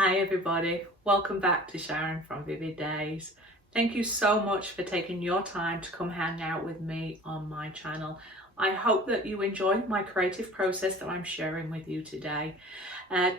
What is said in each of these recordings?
Hi everybody, welcome back to Sharon from Vivid Days. Thank you so much for taking your time to come hang out with me on my channel. I hope that you enjoy my creative process that I'm sharing with you today.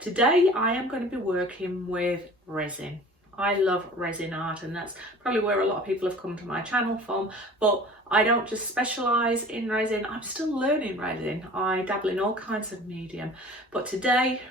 Today I am going to be working with resin. I love resin art, and that's probably where a lot of people have come to my channel from, but I don't just specialise in resin, I'm still learning resin. I dabble in all kinds of medium, but today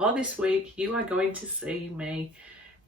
or this week you are going to see me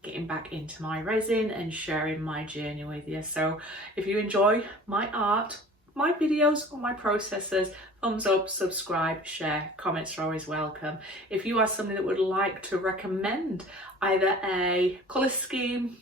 getting back into my resin and sharing my journey with you. So if you enjoy my art, my videos or my processes, thumbs up, subscribe, share, comments are always welcome. If you are somebody that would like to recommend either a colour scheme,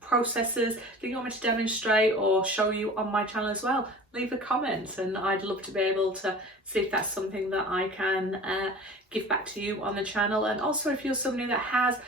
processes that you want me to demonstrate or show you on my channel as well, leave a comment and I'd love to be able to see if that's something that I can give back to you on the channel. And also if you're somebody that has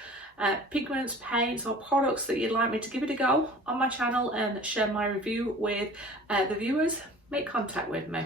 pigments, paints or products that you'd like me to give it a go on my channel and share my review with the viewers, make contact with me.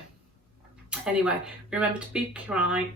Anyway, remember to be kind,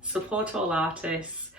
support all artists,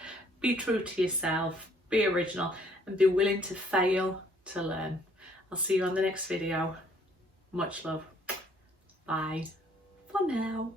be true to yourself, be original and be willing to fail to learn. I'll see you on the next video. Much love. Bye for now.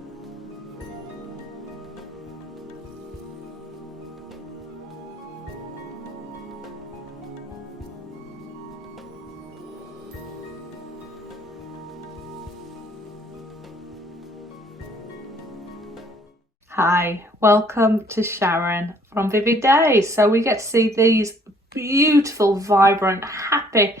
Hi, welcome to Sharon from Vivid Days. So we get to see these beautiful, vibrant, happy,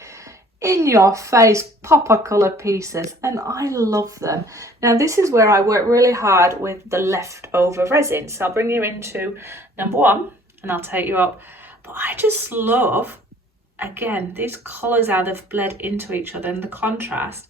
in your face popper colour pieces, and I love them. Now this is where I work really hard with the leftover resin. So I'll bring you into number one and I'll take you up. But I just love, again, these colours how they've bled into each other and the contrast.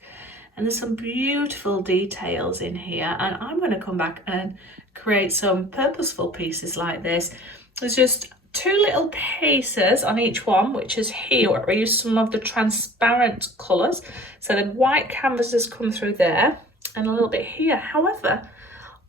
And there's some beautiful details in here, and I'm going to come back and create some purposeful pieces like this. There's just two little pieces on each one, which is here where I use some of the transparent colours. So the white canvas has come through there and a little bit here. However,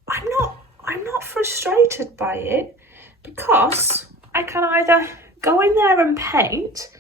I'm not frustrated by it, because I can either go in there and paint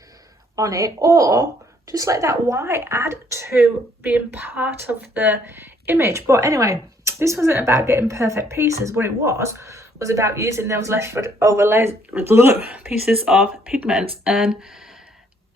on it, or just let that white add to being part of the image. But anyway, this wasn't about getting perfect pieces. What it was about using those leftover pieces of pigments and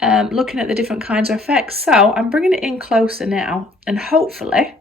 looking at the different kinds of effects. So I'm bringing it in closer now, and hopefully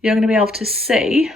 you're going to be able to see.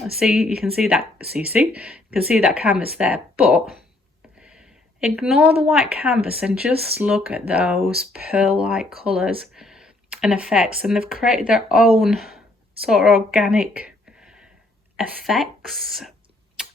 You can see that canvas there, but ignore the white canvas and just look at those pearl-like colours and effects. And they've created their own sort of organic effects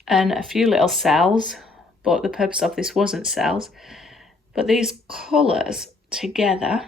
and a few little cells, but the purpose of this wasn't cells. But these colours together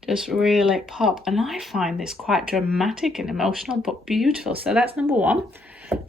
just really pop, and I find this quite dramatic and emotional but beautiful. So that's number one.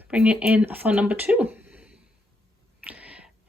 Bring it in for number two.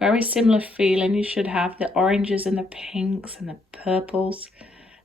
Very similar feeling. You should have the oranges and the pinks and the purples,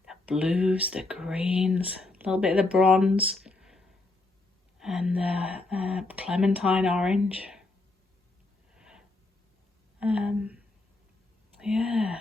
the blues, the greens, a little bit of the bronze, and the clementine orange. Yeah.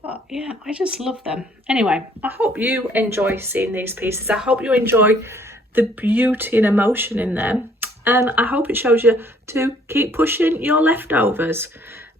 But yeah, I just love them. Anyway, I hope you enjoy seeing these pieces. I hope you enjoy the beauty and emotion in them. And I hope it shows you to keep pushing your leftovers.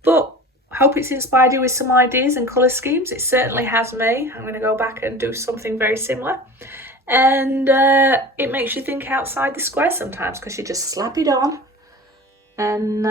But I hope it's inspired you with some ideas and colour schemes. It certainly has me. I'm going to go back and do something very similar. And it makes you think outside the square sometimes, because you just slap it on. And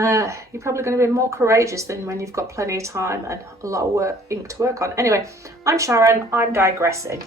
you're probably going to be more courageous than when you've got plenty of time and a lot of ink to work on. Anyway, I'm Sharon. I'm digressing.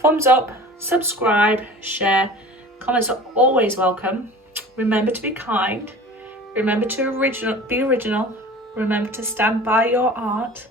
Thumbs up, subscribe, share. Comments are always welcome. Remember to be kind. Remember to be original. Remember to stand by your art.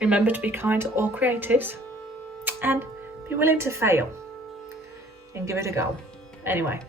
Remember to be kind to all creatives. And be willing to fail. And give it a go. Anyway,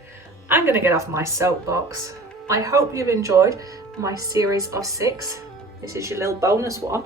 I'm going to get off my soapbox. I hope you've enjoyed my series of 6. This is your little bonus one.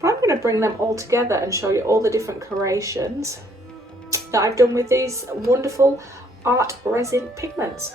But I'm going to bring them all together and show you all the different creations that I've done with these wonderful art resin pigments.